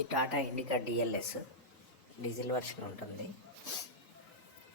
ఇది Tata indica DLS diesel version ఉంటుంది.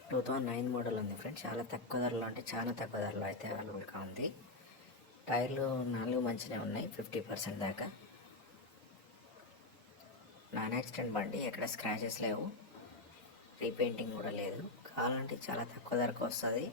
2009 model ఉంది ఫ్రెండ్స్. చాలా తక్కువ ధరలో, అంటే చాలా తక్కువ ధరలో అయితే అవైలబుల్గా ఉంది. టైర్లు 4 మంచిగా ఉన్నాయి, 50% దాకా. నాన్ యాక్సిడెంట్ బండి, ఎక్కడ స్క్రాచెస్ లేవు, రీపెయింటింగ్ కూడా లేదు. కావాలంటే చాలా తక్కువ ధరకు వస్తుంది.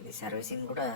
ఇది సర్వీసింగ్ కూడా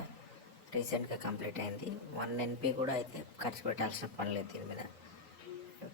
రీసెంట్గా కంప్లీట్ అయింది. 1 NP కూడా అయితే ఖర్చు పెట్టాల్సిన పని లేదు దీని మీద.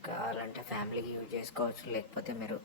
కావాలంటే ఫ్యామిలీకి యూజ్ చేసుకోవచ్చు, లేకపోతే మీరు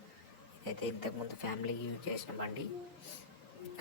ఇదైతే ఇంతకుముందు ఫ్యామిలీకి యూజ్ చేసిన బండి.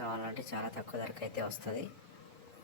కావాలంటే చాలా తక్కువ ధరకు అయితే వస్తుంది.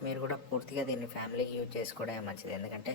మీరు కూడా పూర్తిగా దీన్ని ఫ్యామిలీకి యూజ్ చేసుకోవడమే మంచిది, ఎందుకంటే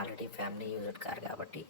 ఆల్రెడీ ఫ్యామిలీ యూజ్డ్ కార్ కాబట్టి.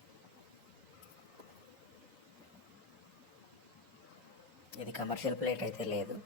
ఇది కమర్షియల్ ప్లేట్ అయితే లేదు,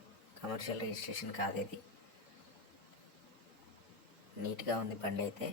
కమర్షియల్ రిజిస్ట్రేషన్ కాదు ఇది. నీట్గా ఉంది బండి అయితే.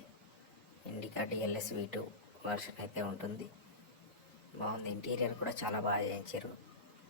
ఇండికా డిఎల్ఎస్ V2 వర్షన్ అయితే ఉంటుంది. బాగుంది. ఇంటీరియర్ కూడా చాలా బాగా చేయించారు.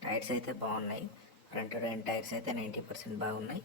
టైర్స్ అయితే బాగున్నాయి. ఫ్రంట్ 2 టైర్స్ అయితే 90% బాగున్నాయి.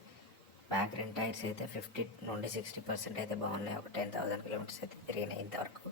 బ్యాక్ 2 టైర్స్ అయితే 50 నుండి 60% అయితే బాగున్నాయి. ఒక 10,000 కిలోమీటర్స్ అయితే తిరిగినాయి ఇంతవరకు.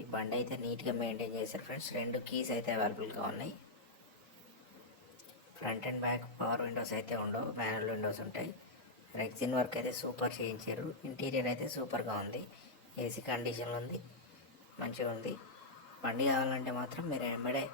ఈ బండి అయితే నీట్గా మెయింటైన్ చేశారు ఫ్రెండ్స్. 2 కీస్ అయితే అవైలబుల్గా ఉన్నాయి. Front and back power Windows అయితే ఉండవు, మాన్యువల్ విండోస్ ఉంటాయి. రెక్సిన్ వర్క్ అయితే సూపర్ చేయించారు. ఇంటీరియర్ అయితే సూపర్గా ఉంది. ఏసీ కండిషన్లో ఉంది, మంచిగా ఉంది. బండి కావాలంటే మాత్రం మీరు వెంబడే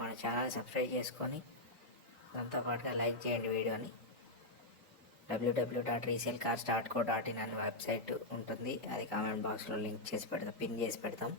మన ఛానల్ సబ్స్క్రైబ్ చేసుకొని దాంతోపాటుగా లైక్ చేయండి వీడియోని. www.resellcars.co.in అనే వెబ్సైట్ ఉంటుంది, అది కామెంట్ బాక్స్లో లింక్ చేసి పెడతాం, పిన్ చేసి పెడతాం.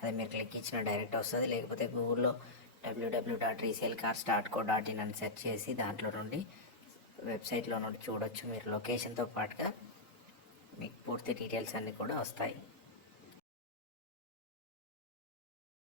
అది మీరు క్లిక్ ఇచ్చిన డైరెక్ట్ వస్తుంది. లేకపోతే గూగుల్లో www.resellcars.co.in అని సెర్చ్ చేసి దాంట్లో నుండి వెబ్సైట్లో నుండి చూడొచ్చు. మీరు లొకేషన్తో పాటుగా మీకు పూర్తి డీటెయిల్స్ అన్నీ కూడా వస్తాయి.